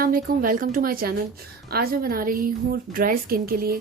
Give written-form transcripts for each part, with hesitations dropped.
अस्सलाम वालेकुम, welcome to my channel. आज मैं बना रही हूँ ड्राई स्किन के लिए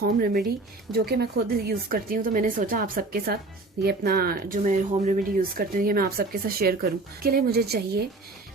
होम रेमेडी, जो कि मैं खुद यूज करती हूँ। तो मैंने सोचा आप सबके साथ ये अपना जो मैं होम रेमेडी यूज करती हूँ ये मैं आप सबके साथ शेयर करूँ। इसके लिए मुझे चाहिए,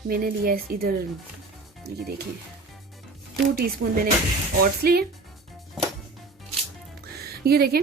मैंने लिया इधर, ये देखिए 2 टीस्पून मैंने ओट्स लिए। ये देखें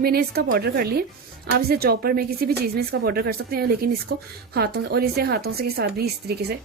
मैंने इसका पाउडर कर लिया। आप इसे चॉपर में किसी भी चीज में इसका पाउडर कर सकते हैं, लेकिन इसको हाथों और इसे हाथों से के साथ भी इस तरीके से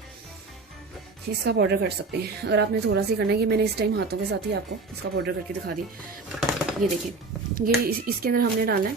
इसका पाउडर कर सकते हैं। अगर आपने थोड़ा सा करना है, कि मैंने इस टाइम हाथों के साथ ही आपको इसका पाउडर करके दिखा दिया। ये देखिए, ये इसके अंदर हमने डालना है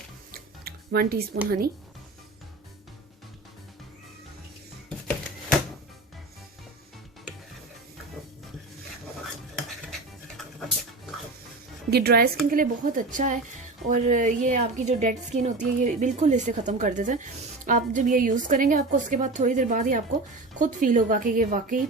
1 टीस्पून हनी, ये ड्राई स्किन के लिए बहुत अच्छा है और ये आपकी जो डेड स्किन होती है ये बिल्कुल इसे खत्म कर देता है। आप जब ये यूज करेंगे आपको उसके बाद थोड़ी देर बाद ही आपको खुद फील होगा कि ये वाकई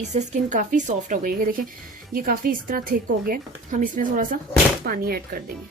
इससे स्किन काफी सॉफ्ट हो गई है। ये देखें, ये काफी इस तरह थिक हो गया। हम इसमें थोड़ा सा पानी ऐड कर देंगे।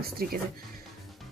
इस तरीके से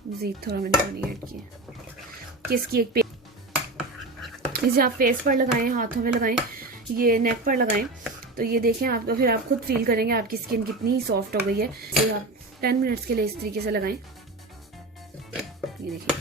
मजीद थोड़ा मैंने पानी ऐड किया कि इसकी एक इसे आप फेस पर लगाएं, हाथों में लगाएं, ये नेक पर लगाएं, तो ये देखें आप, तो फिर आप खुद फील करेंगे आपकी स्किन कितनी सॉफ्ट हो गई है। तो आप 10 मिनट्स के लिए इस तरीके से लगाएं। ये देखिए,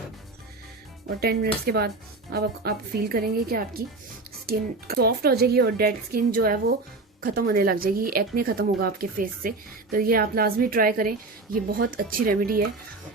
और 10 मिनट्स के बाद आप फील करेंगे कि आपकी स्किन सॉफ्ट हो जाएगी और डेड स्किन जो है वो खत्म होने लग जाएगी, एक्ने खत्म होगा आपके फेस से। तो ये आप लाजमी ट्राई करें, ये बहुत अच्छी रेमेडी है।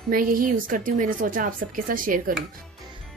मैं यही यूज करती हूँ, मैंने सोचा आप सबके साथ शेयर करूँ।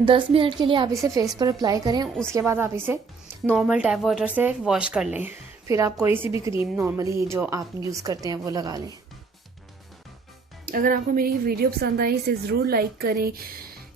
10 मिनट के लिए आप इसे फेस पर अप्लाई करें, उसके बाद आप इसे नॉर्मल टैप वाटर से वॉश कर लें। फिर आप कोई सी भी क्रीम नॉर्मली जो आप यूज करते हैं वो लगा लें। अगर आपको मेरी वीडियो पसंद आई इसे जरूर लाइक करें,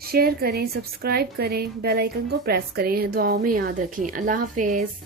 शेयर करें, सब्सक्राइब करें, बेल आइकन को प्रेस करें। दुआओं में याद रखें। अल्लाह हाफिज।